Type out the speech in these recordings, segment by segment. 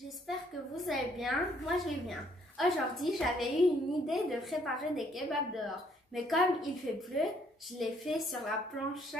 J'espère que vous allez bien. Moi, je vais bien. Aujourd'hui, j'avais eu une idée de préparer des kebabs dehors. Mais comme il fait plus, je l'ai fait sur la plancha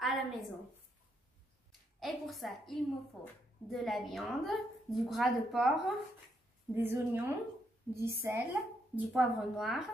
à la maison. Et pour ça, il me faut de la viande, du gras de porc, des oignons, du sel, du poivre noir,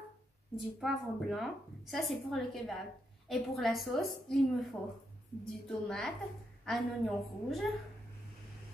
du poivre blanc. Ça, c'est pour le kebab. Et pour la sauce, il me faut du tomate, un oignon rouge,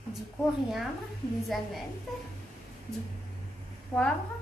du coriandre, des almendres, du poivre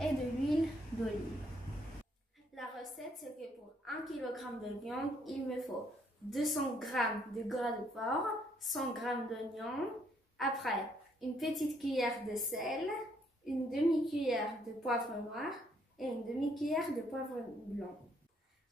et de l'huile d'olive. La recette, c'est que pour 1 kg de viande, il me faut 200 g de gras de porc, 100 g d'oignon, après une petite cuillère de sel, une demi-cuillère de poivre noir et une demi-cuillère de poivre blanc.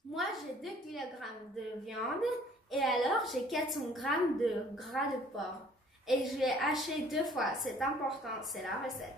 Moi, j'ai 2 kg de viande et alors j'ai 400 g de gras de porc. Et je vais hacher 2 fois, c'est important, c'est la recette.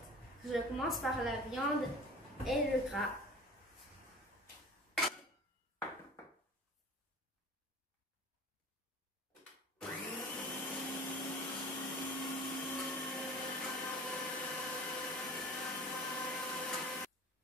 Je commence par la viande et le gras.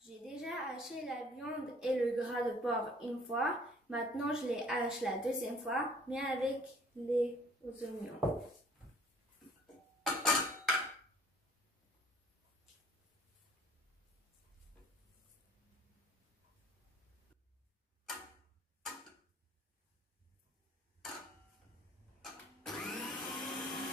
J'ai déjà haché la viande et le gras de porc une fois. Maintenant, je les hache la deuxième fois, mais avec les oignons.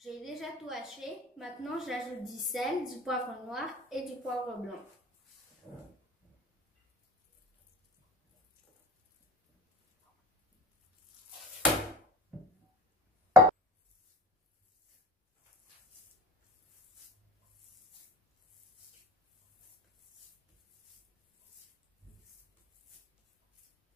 J'ai déjà tout haché. Maintenant, j'ajoute du sel, du poivre noir et du poivre blanc.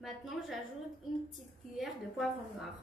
Maintenant, j'ajoute une petite cuillère de poivre noir.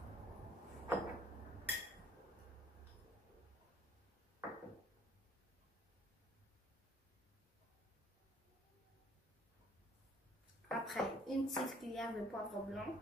Après, une petite cuillère de poivre blanc.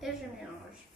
Et je mélange.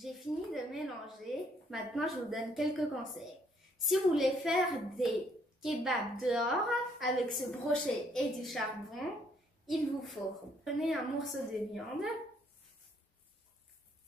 J'ai fini de mélanger. Maintenant, je vous donne quelques conseils. Si vous voulez faire des kebabs dehors avec ce brochet et du charbon, il vous faut prenez un morceau de viande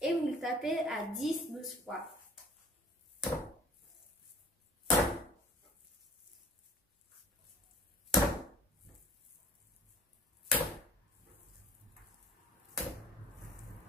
et vous le tapez à 10-12 fois.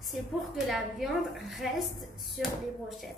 C'est pour que la viande reste sur les brochettes.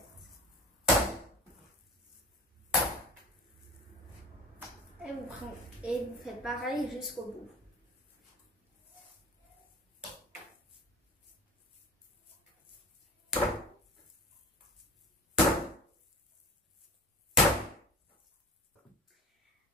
Et vous faites pareil jusqu'au bout.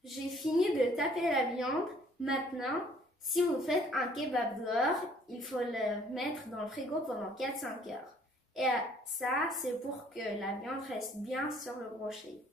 J'ai fini de taper la viande. Maintenant, si vous faites un kebab dehors, il faut le mettre dans le frigo pendant 4-5 heures. Et ça, c'est pour que la viande reste bien sur le brochet.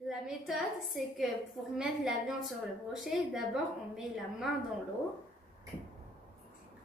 La méthode, c'est que pour mettre la viande sur le brochet, d'abord on met la main dans l'eau,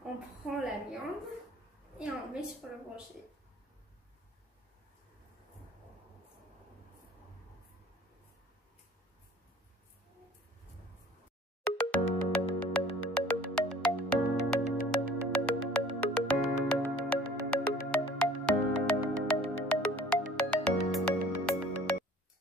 on prend la viande et on met sur le brochet.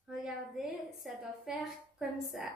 Regardez, ça doit faire comme ça.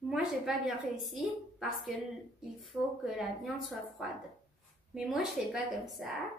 Moi, j'ai pas bien réussi parce qu'il faut que la viande soit froide. Mais moi, je fais pas comme ça.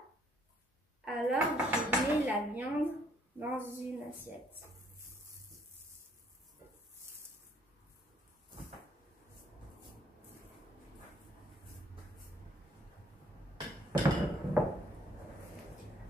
Alors, je mets la viande dans une assiette.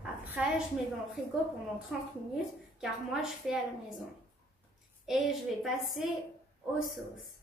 Après, je mets dans le frigo pendant 30 minutes car moi je fais à la maison. Et je vais passer aux sauces.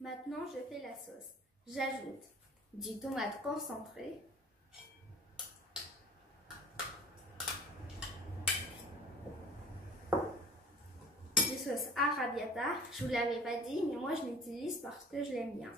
Maintenant, je fais la sauce. J'ajoute du tomate concentré, du sauce arrabbiata. Je vous l'avais pas dit, mais moi je l'utilise parce que je l'aime bien.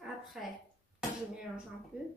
Après, je mélange un peu.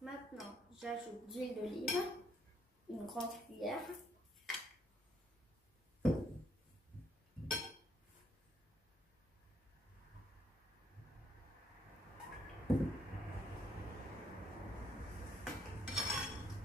Maintenant, j'ajoute d'huile d'olive, une grande cuillère.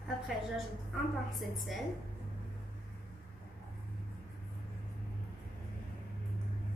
Après, j'ajoute un pincé de sel,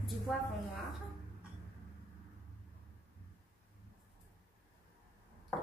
du poivre noir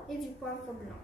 et du poivre blanc.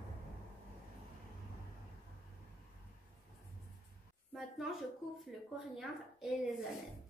Maintenant, je coupe le coriandre et les anettes.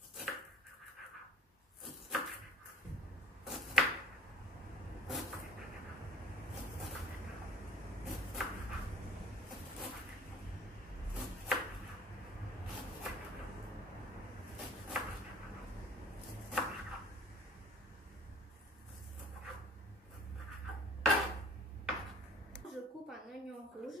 Je coupe un oignon rouge.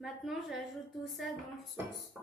Maintenant, j'ajoute tout ça dans la sauce.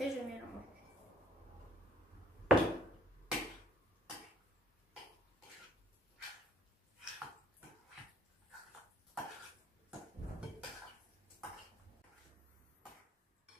Et je mélange.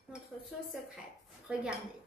Notre sauce est prête. Regardez.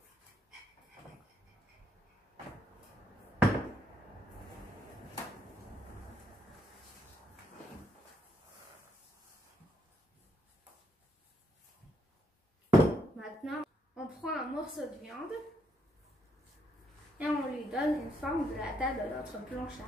Maintenant, on prend un morceau de viande et on lui donne une forme de la taille de notre plancha.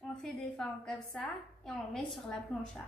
On fait des formes comme ça et on met sur la plancha.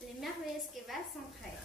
Les merveilleuses kebabs sont prêts.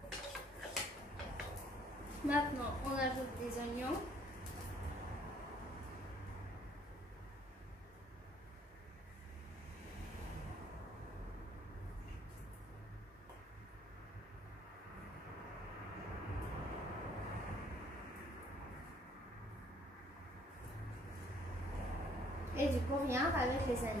et du coriandre avec les oignons.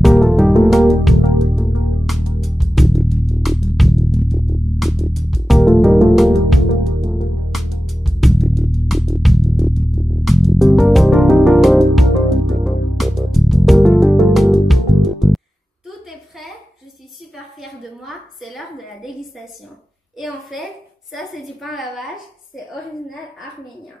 Je suis super fière de moi, c'est l'heure de la dégustation. Et en fait, ça c'est du pain lavage, c'est original arménien.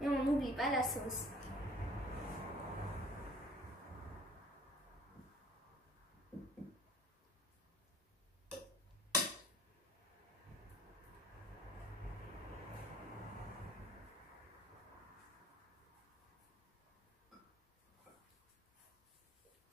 Et on n'oublie pas la sauce.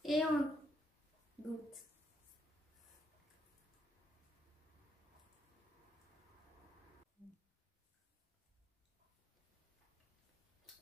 Et on goûte.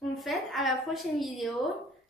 En fait, à la prochaine vidéo,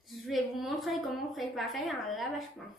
je vais vous montrer comment préparer un lavage-pain.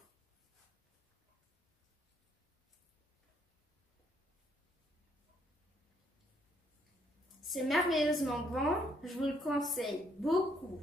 C'est merveilleusement bon, je vous le conseille beaucoup.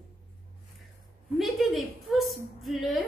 Mettez des pouces bleus,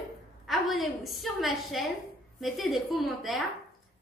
abonnez-vous sur ma chaîne, mettez des commentaires,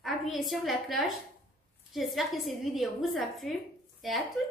appuyez sur la cloche. J'espère que cette vidéo vous a plu et à toutes.